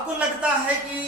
आपको लगता है कि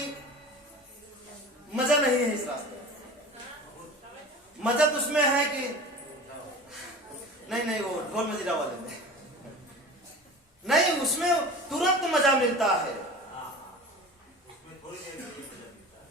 मजा नहीं है इस रास्ते में, मजा तो उसमें है कि नहीं वो ढोल मजीरा वाले में नहीं, उसमें तुरंत मजा मिलता है।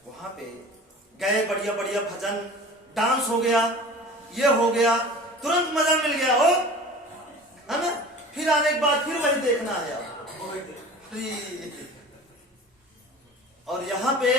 वहां पे गए, बढ़िया बढ़िया भजन, डांस हो गया, ये हो गया, तुरंत मजा मिल गया, हो है ना। फिर आने के बाद फिर वही देखना है और यहाँ पे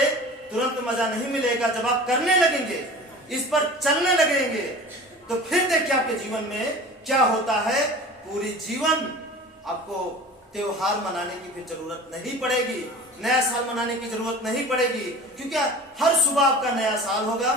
तुरंत मजा नहीं मिलेगा। जब आप करने लगेंगे, इस पर चलने लगेंगे, तो फिर देखिए आपके जीवन में क्या होता है। पूरी जीवन आपको त्योहार मनाने की फिर जरूरत नहीं पड़ेगी, नया साल मनाने की जरूरत नहीं पड़ेगी, क्योंकि हर सुबह आपका नया साल होगा,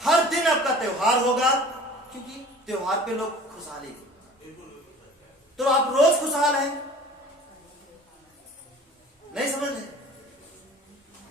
हर दिन आपका त्योहार होगा, क्योंकि त्योहार पे लोग खुशहाली। तो आप रोज खुशहाल हैं, नहीं समझ रहे?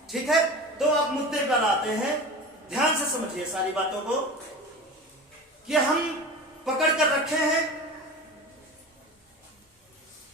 ठीक है, तो आप मुद्दे पर आते हैं। ध्यान से समझिए सारी बातों को कि हम पकड़ कर रखे हैं।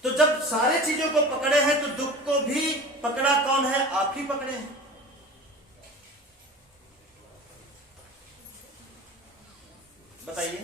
तो जब सारे चीजों को पकड़े हैं, तो दुख को भी पकड़ा कौन है? आप ही पकड़े हैं। बताइए,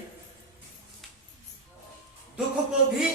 दुख को भी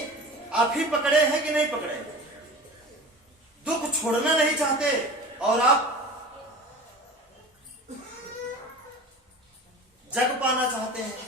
आप ही पकड़े हैं कि नहीं पकड़े? दुख छोड़ना नहीं चाहते और आप जग पाना चाहते हैं।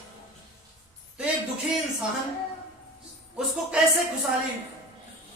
तो एक दुखी इंसान, उसको कैसे खुशहाली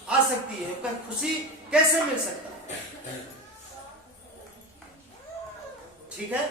आ सकती है, खुशी कैसे मिल सकता है? ठीक है,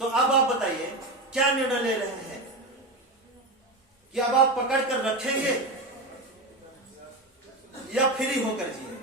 तो अब आप बताइए क्या निर्णय ले रहे हैं कि अब आप पकड़ कर रखेंगे या फ्री होकर जिए?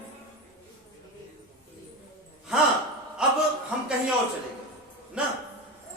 हाँ, अब हम कहीं और चलेंगे ना,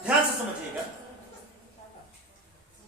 ध्यान से समझिएगा।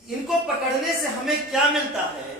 इनको पकड़ने से हमें क्या मिलता है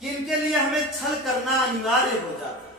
कि इनके लिए हमें छल करना अनिवार्य हो जाता है,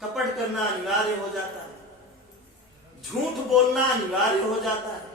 कपट करना अनिवार्य हो जाता है, झूठ बोलना अनिवार्य हो जाता है।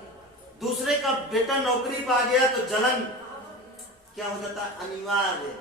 दूसरे का बेटा नौकरी पा गया तो जलन क्या हो जाता है? अनिवार्य।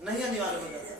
नहीं अनिवार्य हो जाता,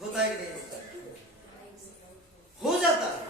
होता है कि नहीं होता? हो जाता है,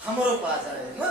हमारे पास आए ना।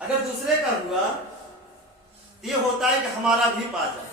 अगर दूसरे का हुआ तो ये होता है कि हमारा भी पा जाए,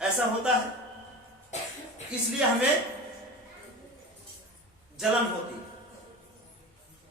ऐसा होता है। इसलिए हमें जलन होती है।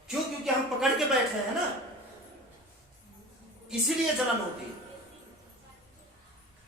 क्यों? क्योंकि हम पकड़ के बैठे हैं ना, इसीलिए जलन होती है।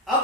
अब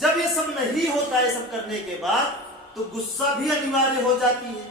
जब ये सब नहीं होता है, सब करने के बाद, तो गुस्सा भी अनिवार्य हो जाती है।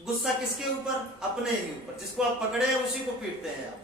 गुस्सा किसके ऊपर? अपने ही ऊपर। जिसको आप पकड़े हैं उसी को पीटते हैं आप,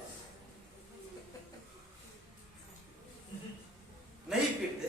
नहीं पीटते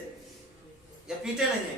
या पीटे नहीं है?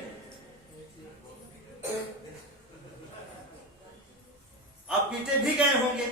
आप पीटे भी गए होंगे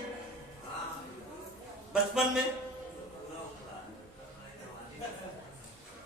बचपन में।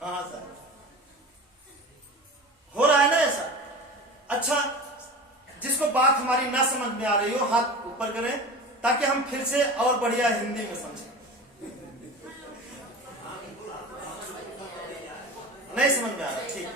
हाँ सर, हो रहा है ना ऐसा? अच्छा, जिसको बात हमारी ना समझ में आ रही हो, हाथ ऊपर करें ताकि हम फिर से और बढ़िया हिंदी में समझें। नहीं समझ में आ रहा? ठीक है,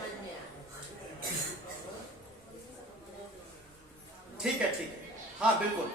ठीक है, ठीक है, हाँ बिल्कुल।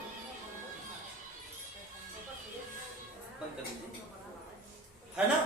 है ना?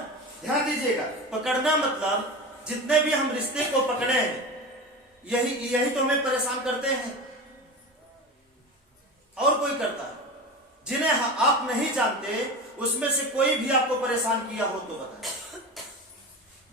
ध्यान दीजिएगा, पकड़ना मतलब जितने भी हम रिश्ते को पकड़े हैं, यही तो हमें परेशान करते हैं। और कोई करता है? जिन्हें आप नहीं जानते उसमें से कोई भी आपको परेशान किया हो तो बताएं।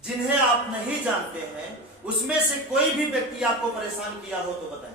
जिन्हें आप नहीं जानते हैं उसमें से कोई भी व्यक्ति आपको परेशान किया हो तो बताएं।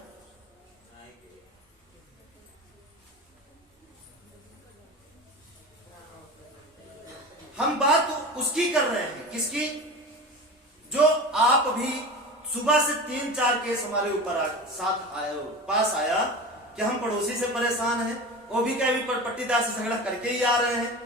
हम बात उसकी कर रहे हैं, किसकी? जो आप अभी सुबह से 3-4 केस हमारे ऊपर पास आया कि हम पड़ोसी से परेशान हैं, वो भी क्या भी पट्टीदार से झगड़ा करके ही आ रहे हैं,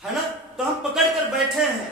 है ना? तो हम पकड़ कर बैठे हैं,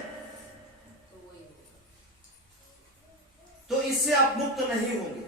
तो इससे आप मुक्त नहीं होंगे।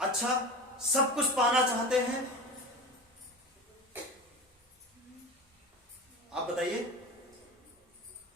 अच्छा, सब कुछ पाना चाहते हैं बताइए,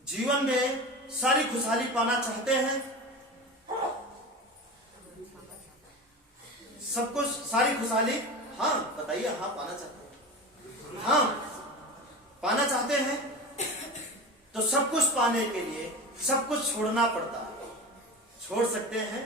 जीवन में सारी खुशहाली पाना चाहते हैं? सब कुछ, सारी खुशहाली, हाँ बताइए, हाँ पाना चाहते हैं, हाँ पाना चाहते हैं। तो सब कुछ पाने के लिए सब कुछ छोड़ना पड़ता है। छोड़ सकते हैं?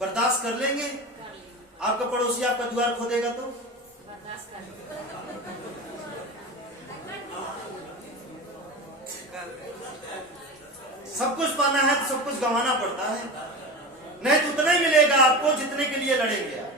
बर्दाश्त कर लेंगे? आपका पड़ोसी आपका द्वार खोदेगा तो सब कुछ पाना है तो सब कुछ गंवाना पड़ता है, नहीं तो उतना ही मिलेगा आपको जितने के लिए लड़ेंगे आप।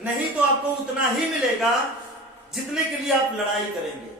नहीं तो आपको उतना ही मिलेगा जितने के लिए आप लड़ाई करेंगे,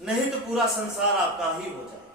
नहीं तो पूरा संसार आपका ही हो जाए।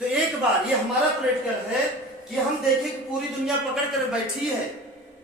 तो एक बार ये हमारा प्रैक्टिकल है कि हम देखें कि पूरी दुनिया पकड़ कर बैठी है,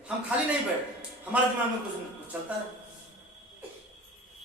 हम खाली नहीं बैठे, हमारे दिमाग में कुछ चलता है।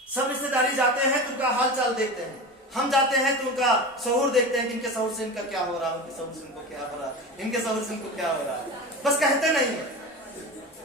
सब रिश्तेदारी जाते हैं तो उनका हाल चाल देखते हैं, हम जाते हैं तो उनका शऊर देखते हैं कि इनके शऊर से इनका क्या हो रहा है, उनके शऊर से इनको क्या हो रहा है, इनके शऊर से इनको क्या हो रहा है, बस कहते नहीं है।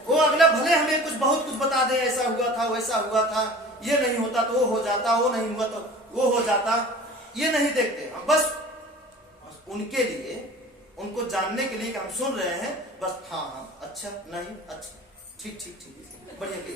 वो अगला भले हमें कुछ बहुत कुछ बता दे, ऐसा हुआ था, वैसा हुआ था, ये नहीं होता तो वो हो जाता, वो नहीं हुआ तो वो हो जाता, ये नहीं देखते हम। बस उनके लिए, उनको जानने के लिए कि हम सुन रहे हैं, बस हाँ हाँ अच्छा नहीं अच्छा ठीक ठीक ठीक बढ़िया के,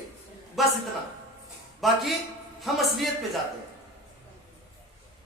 बस इतना। बाकी हम असलियत पे जाते हैं,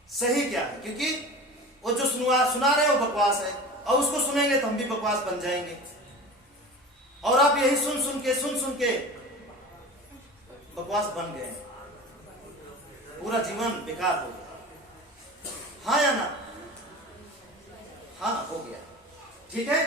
सही क्या है, क्योंकि वो जो सुना रहे हैं वो बकवास है, और उसको सुनेंगे तो हम भी बकवास बन जाएंगे, और आप यही सुन सुन के बकवास बन गए, पूरा जीवन बेकार हो गया। हाँ या ना? हाँ हो गया, ठीक है।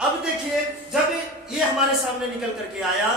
अब देखिए, जब ये हमारे सामने निकल करके आया,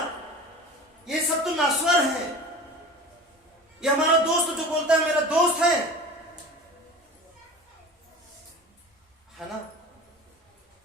ये सब तो नाश्वर है। ये हमारा दोस्त जो बोलता है मेरा दोस्त है ना,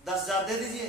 10,000 दे दीजिए,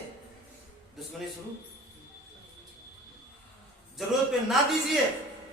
दुश्मनी शुरू। जरूरत पे ना दीजिए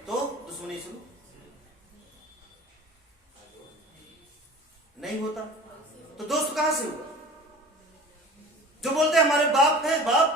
तो दुश्मनी शुरू। नहीं होता तो दोस्त कहां से हुआ? जो बोलते हैं हमारे बाप हैं, बाप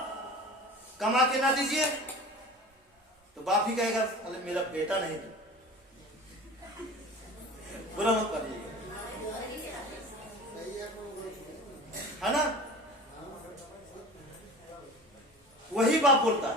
कमा के ना दीजिए तो बाप ही कहेगा अरे मेरा बेटा नहीं था, बुरा मत करिएगा, है ना? वही बाप बोलता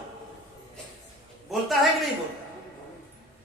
है कि नहीं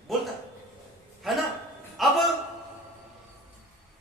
बोलता है ना? अब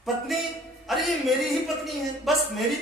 पत्नी, अरे ये मेरी ही पत्नी है, बस मेरी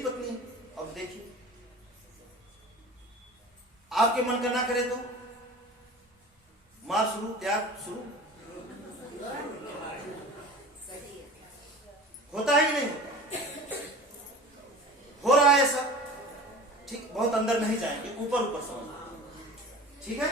पत्नी। अब देखिए, आपके मन का ना करे तो मार शुरू, त्याग शुरू, होता है कि नहीं होता? हो रहा है ऐसा, ठीक, बहुत अंदर नहीं जाएंगे, ऊपर समझ, ठीक है,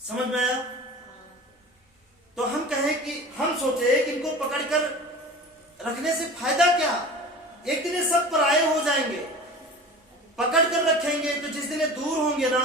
समझ में आया? तो हम कहें कि हम सोचे कि इनको पकड़कर रखने से फायदा क्या, एक दिन ये सब पराये हो जाएंगे। पकड़ कर रखेंगे तो जिस दिन ये दूर होंगे ना,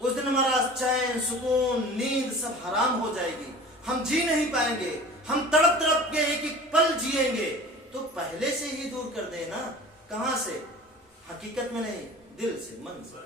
उस दिन हमारा चैन, सुकून, नींद सब हराम हो जाएगी, हम जी नहीं पाएंगे, हम तड़प तड़प के एक एक पल जिएंगे। तो पहले से ही दूर कर देना, कहां से? हकीकत में नहीं, दिल से, मन से।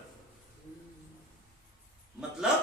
मतलब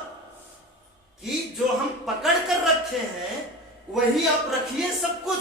कि जो हम पकड़ कर रखे हैं वही आप रखिए, सब कुछ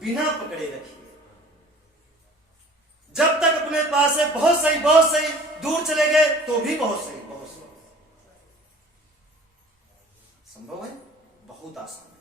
बिना पकड़े रखिए। जब तक अपने पास है बहुत सही, दूर चले गए तो भी बहुत सही। संभव है? बहुत आसान है।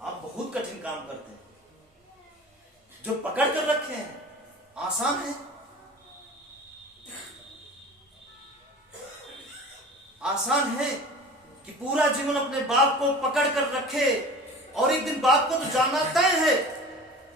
आप बहुत कठिन काम करते हैं, जो पकड़ कर रखे हैं आसान है। आसान है कि पूरा जीवन अपने बाप को पकड़ कर रखे, और एक दिन बाप को तो जाना तय है,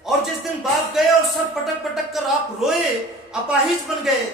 और जिस दिन बाप गए और सर पटक पटक कर आप रोए, अपाहिज बन गए,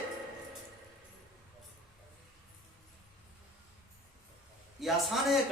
ये आसान है?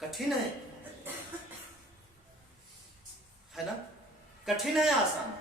कठिन है ना? कठिन है, आसान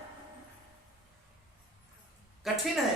कठिन है,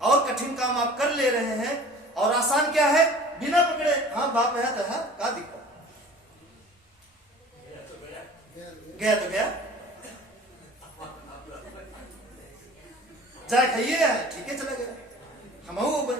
और कठिन काम आप कर ले रहे हैं, और आसान क्या है? बिना पकड़े, हाँ बाप है तो है, क्या दिक्कत? गया तो गया, जाए खाइए, ठीक है, चला गया। हम हो गए।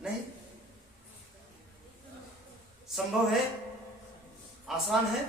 नहीं संभव है, आसान है।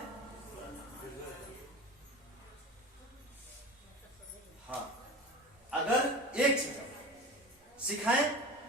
हाँ, अगर एक चीज सिखाएं,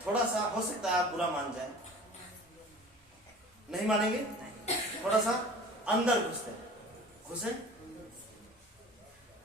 थोड़ा सा हो सकता है आप बुरा मान जाए, नहीं मानेंगे, थोड़ा सा अंदर घुसे,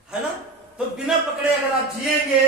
है ना। तो बिना पकड़े अगर आप जिएंगे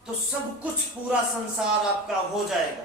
तो सब कुछ पूरा संसार आपका हो जाएगा,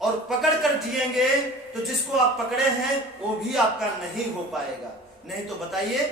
और पकड़ कर जिएंगे तो जिसको आप पकड़े हैं वो भी आपका नहीं हो पाएगा। नहीं तो बताइए,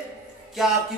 क्या आपकी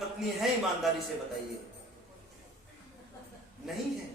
पत्नी है? ईमानदारी से बताइए, नहीं है।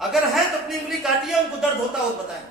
अगर है तो अपनी उंगली काटिए, उनको दर्द होता हो बताएं।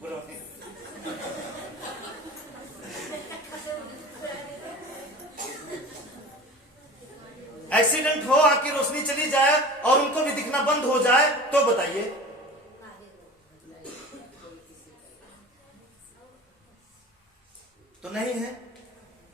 बोलो एक्सीडेंट हो, आपकी रोशनी चली जाए और उनको भी दिखना बंद हो जाए तो बताइए। तो नहीं है।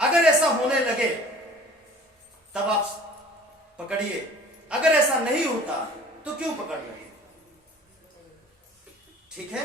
अगर ऐसा होने लगे तब आप पकड़िए, अगर ऐसा नहीं होता तो क्यों पकड़ रहे? ठीक है,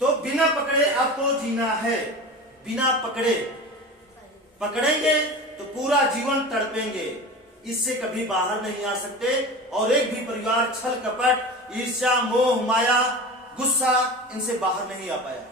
तो बिना पकड़े आपको जीना है। बिना पकड़े, पकड़ेंगे तो पूरा जीवन तड़पेंगे, इससे कभी बाहर नहीं आ सकते। और एक भी परिवार छल कपट, ईर्ष्या, मोह, माया, गुस्सा इनसे बाहर नहीं आ पाया।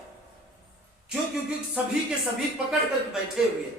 क्यों? क्योंकि सभी के सभी पकड़ कर बैठे हुए,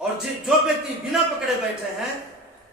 और जो व्यक्ति बिना पकड़े बैठे हैं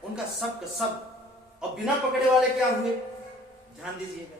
उनका सब का सब। और बिना पकड़े वाले क्या हुए? ध्यान दीजिएगा,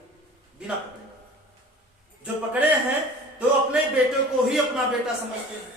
बिना पकड़े। जो पकड़े हैं तो अपने बेटे को ही अपना बेटा समझते हैं,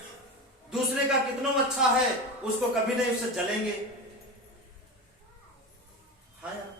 दूसरे का कितना अच्छा है उसको कभी नहीं, उससे जलेंगे। हाँ यार,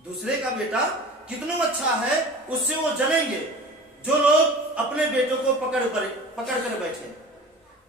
दूसरे का बेटा कितना अच्छा है उससे वो जलेंगे। जो लोग अपने बेटों को पकड़ कर बैठे,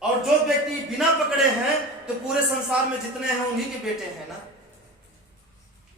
और जो व्यक्ति बिना पकड़े हैं तो पूरे संसार में जितने हैं उन्हीं के बेटे हैं ना।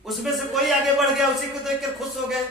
उसमें से कोई आगे बढ़ गया, उसी को देखकर खुश हो गए,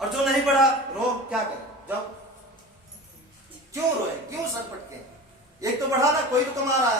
और जो नहीं बढ़ा रो, क्या करें? जाओ, क्यों रोए, क्यों सर पटके? एक तो बढ़ा ना, कोई तो कमा रहा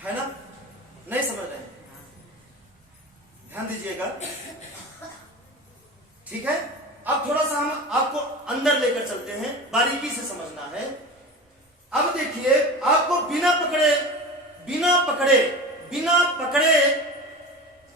है ना। नहीं समझ रहे, ध्यान दीजिएगा, ठीक है। अब थोड़ा सा हम आपको अंदर लेकर चलते हैं, बारीकी से समझना है। अब देखिए, आपको बिना पकड़े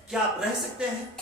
क्या आप रह सकते हैं?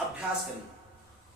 अभ्यास करिए,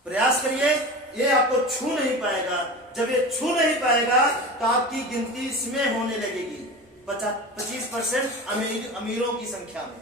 प्रयास करिए, ये आपको छू नहीं पाएगा। जब ये छू नहीं पाएगा तो आपकी गिनती इसमें होने लगेगी 25% अमीरों की संख्या में।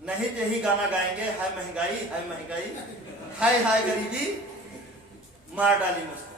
नहीं तो यही गाना गाएंगे, हाय महंगाई, हाय महंगाई, हाय हाय गरीबी मार डाली मुझको।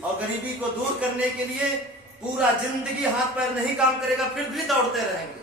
और गरीबी को दूर करने के लिए पूरा जिंदगी हाथ पैर नहीं काम करेगा, फिर भी दौड़ते रहेंगे।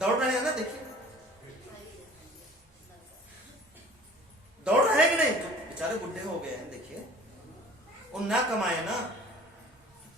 दौड़ रहे हैं ना, देखिए दौड़ रहे हैं कि नहीं? जो बेचारे बुढ़े हो गए हैं, देखिए, उन ना कमाए ना,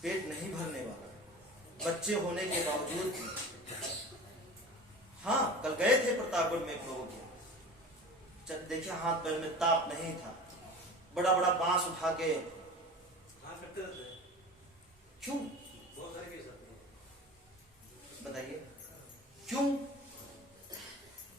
पेट नहीं भरने वाला, बच्चे होने के बावजूद भी। हाँ, कल गए थे प्रतापगढ़ में एक लोगों के, देखिए हाथ पैर में ताप नहीं था, बड़ा बड़ा बांस उठा के क्यों? बताइए क्यों?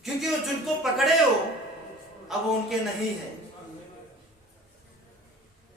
क्योंकि वो जिनको पकड़े हो अब वो उनके नहीं है,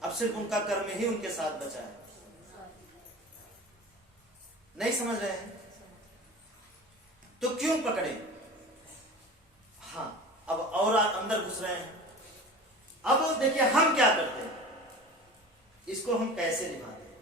अब सिर्फ उनका कर्म ही उनके साथ बचा है। नहीं समझ रहे हैं? तो क्यों पकड़े? हाँ, अब और अंदर घुस रहे हैं। अब देखिए हम क्या करते हैं, इसको हम कैसे निभाते हैं,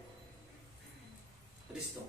रिश्तों,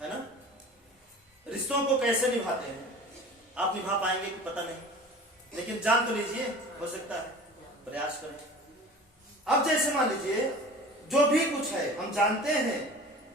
है ना। रिश्तों को कैसे निभाते हैं? आप निभा पाएंगे कि पता नहीं, लेकिन जान तो लीजिए, हो सकता है, प्रयास करें। अब जैसे मान लीजिए, जो भी कुछ है हम जानते हैं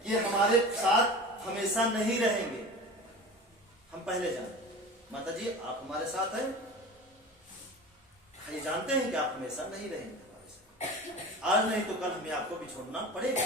कि हमारे साथ हमेशा नहीं रहेंगे। हम पहले जानते, माता जी आप हमारे साथ हैं, ये जानते हैं कि आप हमेशा नहीं रहेंगे हमारे साथ, आज नहीं तो कल हमें आपको भी छोड़ना पड़ेगा।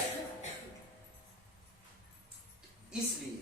इसलिए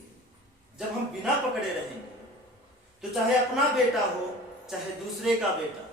जब हम बिना पकड़े रहेंगे तो चाहे अपना बेटा हो चाहे दूसरे का बेटा,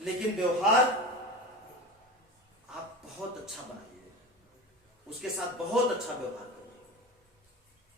लेकिन व्यवहार आप बहुत अच्छा बनाइए, उसके साथ बहुत अच्छा व्यवहार करिए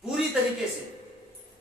पूरी तरीके से।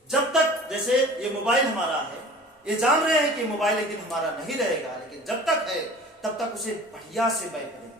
जब तक, जैसे ये मोबाइल हमारा है, ये जान रहे हैं कि मोबाइल एक दिन हमारा नहीं रहेगा, लेकिन जब तक है तब तक उसे बढ़िया से व्यय करें,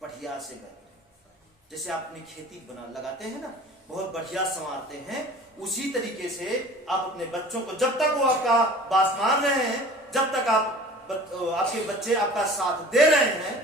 बढ़िया से व्यय करें। जैसे आप अपनी खेती लगाते हैं ना, बहुत बढ़िया संवारते हैं, उसी तरीके से आप अपने बच्चों को, जब तक वो आपका बात मान रहे हैं, जब तक आपके बच्चे आपका साथ दे रहे हैं,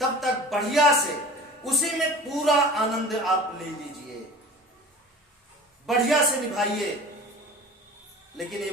तब तक बढ़िया से उसी में पूरा आनंद आप ले लीजिए, बढ़िया से निभाइए। लेकिन ये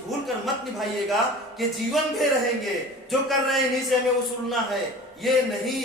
भूल कर मत निभाइएगा कि जीवन में रहेंगे, जो कर रहे हैं इन्हीं से हमें वसूलना है, ये नहीं।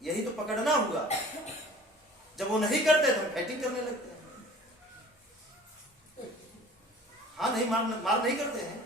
यही तो पकड़ना हुआ। जब वो नहीं करते तो हम फाइटिंग करने लगते हैं। हाँ, नहीं मार नहीं करते हैं।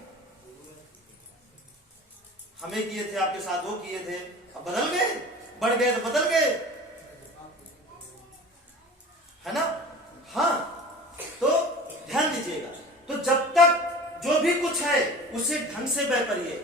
हमें किए थे, आपके साथ वो किए थे, अब बदल गए, बढ़ गए तो बदल गए, है ना। हाँ, तो ध्यान दीजिएगा। तो जब तक जो भी कुछ है उसे ढंग से व्यय करिए,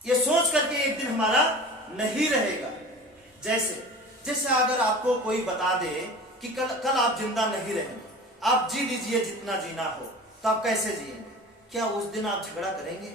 ये सोच करके एक दिन हमारा नहीं रहेगा। जैसे अगर आपको कोई बता दे कि कल आप जिंदा नहीं रहेंगे, आप जी लीजिए जितना जीना हो, तो आप कैसे जिएंगे? क्या उस दिन आप झगड़ा करेंगे?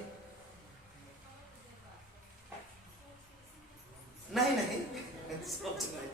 नहीं सोच नहीं।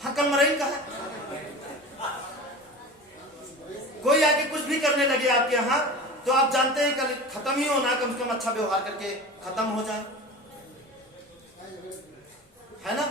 हाँ, कल मरेंगे का है। कोई आके कुछ भी करने लगे आपके यहाँ, तो आप जानते हैं कल खत्म ही होना, कम से कम अच्छा व्यवहार करके खत्म हो जाए, है ना,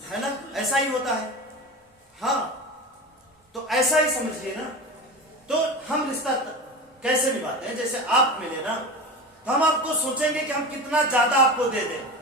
है ना, ऐसा ही होता है। हाँ, तो ऐसा ही समझिए ना। तो हम रिश्ता कैसे निभाते हैं? जैसे आप मिले ना, तो हम आपको सोचेंगे कि हम कितना ज्यादा आपको दे दें।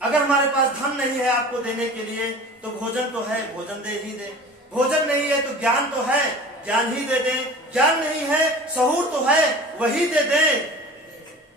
अगर हमारे पास धन नहीं है आपको देने के लिए, तो भोजन तो है, भोजन दे ही दे। भोजन नहीं है तो ज्ञान तो है, ज्ञान ही दे दें। ज्ञान नहीं है, सहूर तो है, वही दे दें,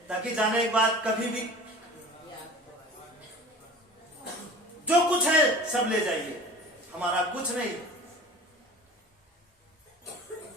ताकि जाने के बाद कभी भी जो कुछ है सब ले जाइए, हमारा कुछ नहीं।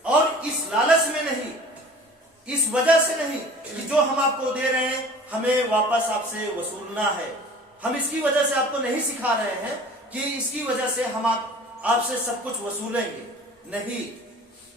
और इस लालच में नहीं, इस वजह से नहीं कि जो हम आपको दे रहे हैं हमें वापस आपसे वसूलना है। हम इसकी वजह से आपको नहीं सिखा रहे हैं कि इसकी वजह से हम आपसे सब कुछ वसूलेंगे, नहीं।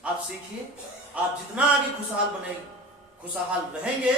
आप सीखिए, आप जितना आगे खुशहाल रहेंगे,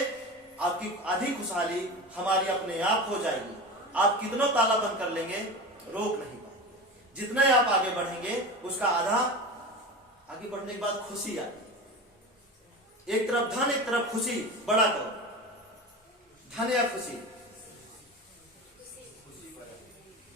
आपकी आधी खुशहाली हमारी अपने आप हो जाएगी। आप कितनों ताला बंद कर लेंगे, रोक नहीं पाएंगे। जितने आप आगे बढ़ेंगे, उसका आधा आगे बढ़ने के बाद खुशी आती। एक तरफ धन, एक तरफ खुशी, बड़ा करो। धन या खुशी,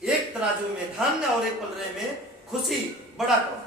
एक तराजू में धन और एक पलड़े में खुशी, बड़ा करो।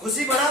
खुशी बड़ा,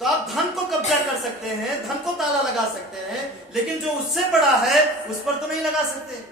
तो आप धन को कब्जा कर सकते हैं, धन को ताला लगा सकते हैं, लेकिन जो उससे बड़ा है उस पर तो नहीं लगा सकते।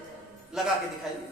लगा के दिखाइए,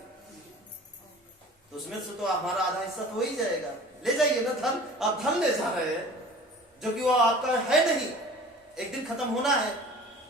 तो उसमें से तो हमारा आधा हिस्सा तो हो ही जाएगा। ले जाइए ना धन, आप धन ले जा रहे हैं जो कि वो आपका है नहीं, एक दिन खत्म होना है,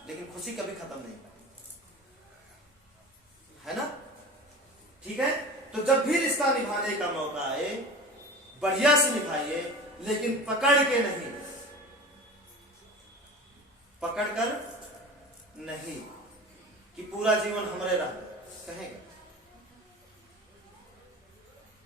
लेकिन खुशी कभी खत्म नहीं है ना। ठीक है, तो जब भी रिश्ता निभाने का मौका आए, बढ़िया से निभाइए, लेकिन पकड़ के नहीं, पकड़कर नहीं कि पूरा जीवन हमरे रह कहेंगे।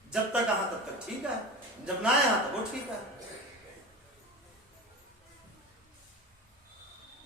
जब तक आहा तब तक ठीक है, जब ना आया तब वो ठीक है।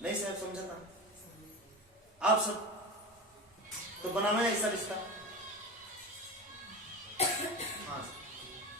नहीं साहब, समझना आप सब तो बनावे ऐसा रिश्ता। हाँ,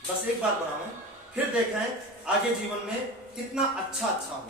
बस एक बार बनावे, फिर देखें आगे जीवन में कितना अच्छा हो।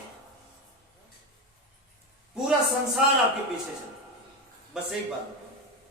पूरा संसार आपके पीछे चले। बस एक बार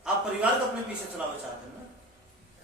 आप परिवार को अपने पीछे चलाना चाहते हैं ना,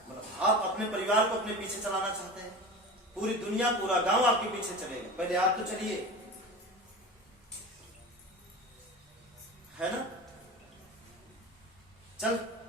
मतलब आप अपने परिवार को अपने पीछे चलाना चाहते हैं, पूरी दुनिया पूरा गांव आपके पीछे चलेगा, पहले आप तो चलिए, है ना।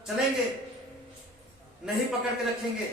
चलेंगे, नहीं पकड़ के रखेंगे।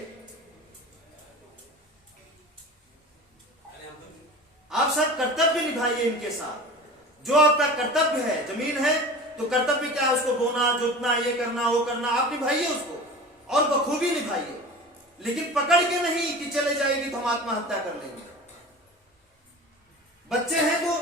आप सब कर्तव्य निभाइए इनके साथ, जो आपका कर्तव्य है, जमीन है तो कर्तव्य क्या है, उसको बोना, जोतना, ये करना, वो करना, आप निभाइए उसको और बखूबी निभाइए, लेकिन पकड़ के नहीं कि चले जाएगी तो हम आत्महत्या कर लेंगे। बच्चे हैं तो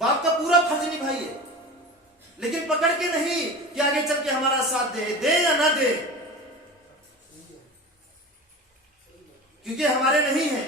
बाप का पूरा फर्ज निभाइए, लेकिन पकड़ के नहीं कि आगे चल के हमारा साथ दे या ना दे, क्योंकि हमारे नहीं है,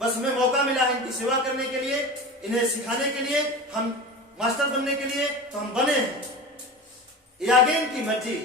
बस हमें मौका मिला है इनकी सेवा करने के लिए, इन्हें सिखाने के लिए, हम मास्टर बनने के लिए तो हम बने हैं। ये आगे इनकी मर्जी,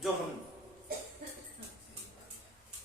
जो हम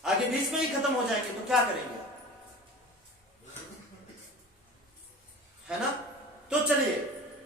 आगे बीच में ही खत्म हो जाएंगे तो क्या करेंगे, है ना। तो चलिए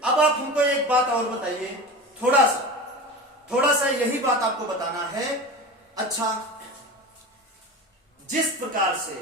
अब आप हमको एक बात और बताइए, थोड़ा सा यही बात आपको बताना है। अच्छा, जिस प्रकार से,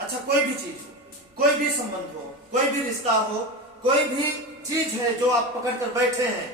अच्छा कोई भी चीज हो, कोई भी संबंध हो, कोई भी रिश्ता हो, कोई भी चीज है जो आप पकड़ कर बैठे हैं,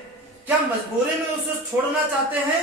क्या मजबूरी में उसे छोड़ना चाहते हैं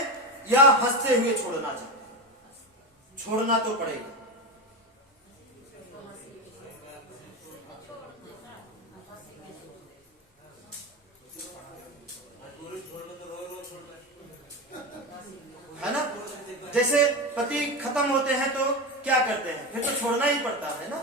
या हंसते हुए छोड़ना चाहते हैं? छोड़ना तो पड़ेगा। है ना, जैसे पति खत्म होते हैं तो क्या करते हैं, फिर तो छोड़ना ही पड़ता है ना।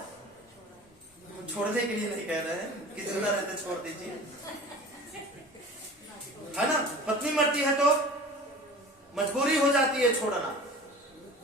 छोड़ने के लिए नहीं कह रहे हैं कि जिंदा रहते छोड़ दीजिए, है ना। पत्नी मरती है तो मजबूरी हो जाती है छोड़ना,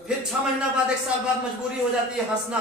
फिर 6 महीना बाद, 1 साल बाद मजबूरी हो जाती है हंसना।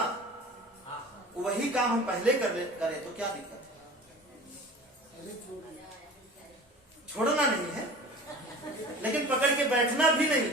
वही काम हम पहले करें तो क्या दिक्कत है, छोड़ना नहीं है, लेकिन पकड़ के बैठना भी नहीं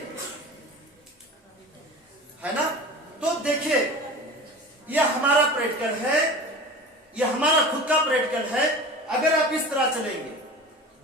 है ना। तो देखिए, यह हमारा प्रैक्टिकल है, यह हमारा खुद का प्रैक्टिकल है। अगर आप इस तरह चलेंगे,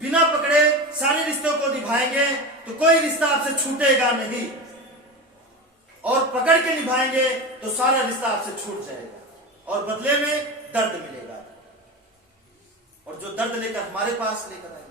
बिना पकड़े सारे रिश्तों को निभाएंगे तो कोई रिश्ता आपसे छूटेगा नहीं, और पकड़ के निभाएंगे तो सारा रिश्ता आपसे छूट जाएगा और बदले में दर्द मिलेगा, और जो दर्द लेकर हमारे पास लेकर आएंगे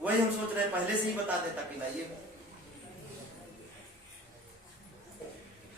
वही हम सोच रहे हैं पहले से ही बता देता कि लाइए,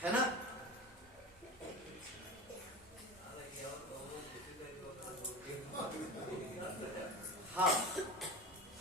है ना। हाँ,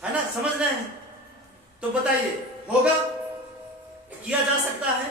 है ना, समझ रहे हैं। तो बताइए, होगा, किया जा सकता है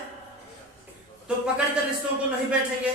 तो पकड़ कर रिश्तों को नहीं बैठेंगे।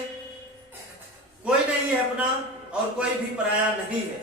कोई नहीं है अपना और कोई भी पराया नहीं है।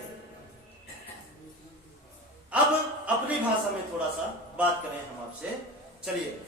अब अपनी भाषा में थोड़ा सा बात करें हम आपसे, चलिए।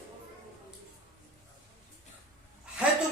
है तो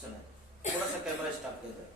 चले थोड़ा सा कैमरा स्टॉप कर दे।